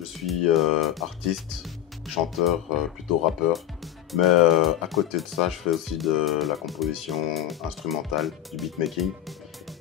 Je suis artiste, chanteur, plutôt rappeur. Mais à côté de ça, je fais aussi de la composition instrumentale, du beatmaking.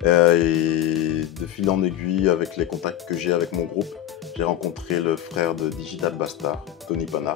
Et de fil en aiguille, avec les contacts que j'ai avec mon groupe, j'ai rencontré le frère de Digital Bastard, Tony Pana.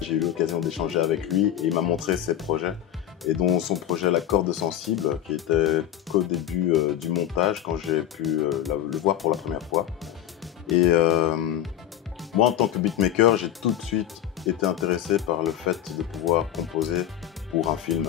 J'ai eu l'occasion d'échanger avec lui et il m'a montré ses projets, et dont son projet La Corde Sensible, qui était qu'au début du montage, quand j'ai pu le voir pour la première fois. Et moi, en tant que beatmaker, j'ai tout de suite été intéressé par le fait de pouvoir composer pour un film.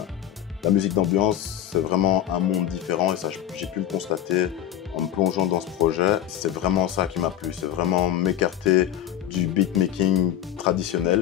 La musique d'ambiance, c'est vraiment un monde différent, et ça, j'ai pu le constater en me plongeant dans ce projet. C'est vraiment ça qui m'a plu, c'est vraiment m'écarter du beatmaking traditionnel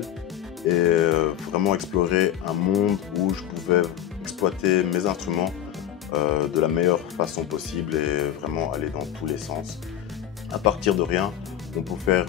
et vraiment explorer un monde où je pouvais exploiter mes instruments de la meilleure façon possible et vraiment aller dans tous les sens. À partir de rien, on peut faire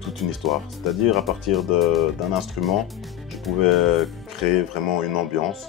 toute une histoire. C'est-à-dire, à partir d'un instrument, je pouvais créer vraiment une ambiance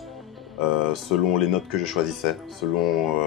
selon les notes que je choisissais, selon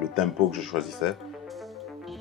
le tempo que je choisissais. Il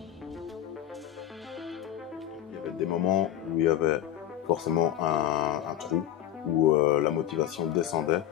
y avait des moments où il y avait forcément un trou, où la motivation descendait.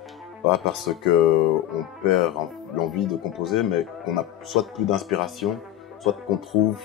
Pas parce qu'on perd l'envie de composer, mais qu'on a soit plus d'inspiration, soit qu'on trouve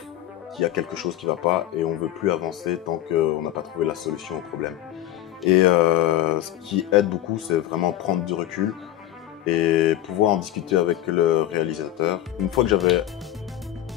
qu'il y a quelque chose qui ne va pas et on ne veut plus avancer tant qu'on n'a pas trouvé la solution au problème. Et ce qui aide beaucoup, c'est vraiment prendre du recul et pouvoir en discuter avec le réalisateur. Une fois que j'avais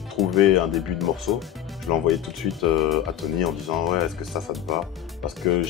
trouvé un début de morceau, je l'ai envoyé tout de suite à Tony en disant « Ouais, est-ce que ça te va ?» Parce que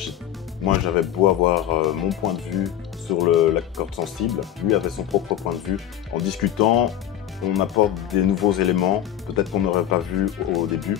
moi, j'avais beau avoir mon point de vue sur la corde sensible, lui avait son propre point de vue. En discutant, on apporte des nouveaux éléments, peut-être qu'on n'aurait pas vu au début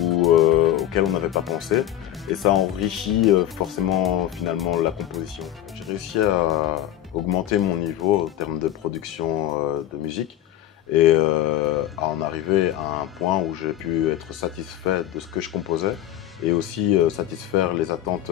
ou auxquels on n'avait pas pensé. Et ça enrichit forcément finalement la composition. J'ai réussi à augmenter mon niveau en termes de production de musique et à en arriver à un point où j'ai pu être satisfait de ce que je composais et aussi satisfaire les attentes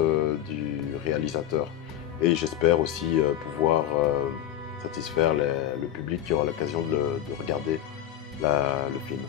du réalisateur. Et j'espère aussi pouvoir satisfaire le public qui aura l'occasion de regarder le film.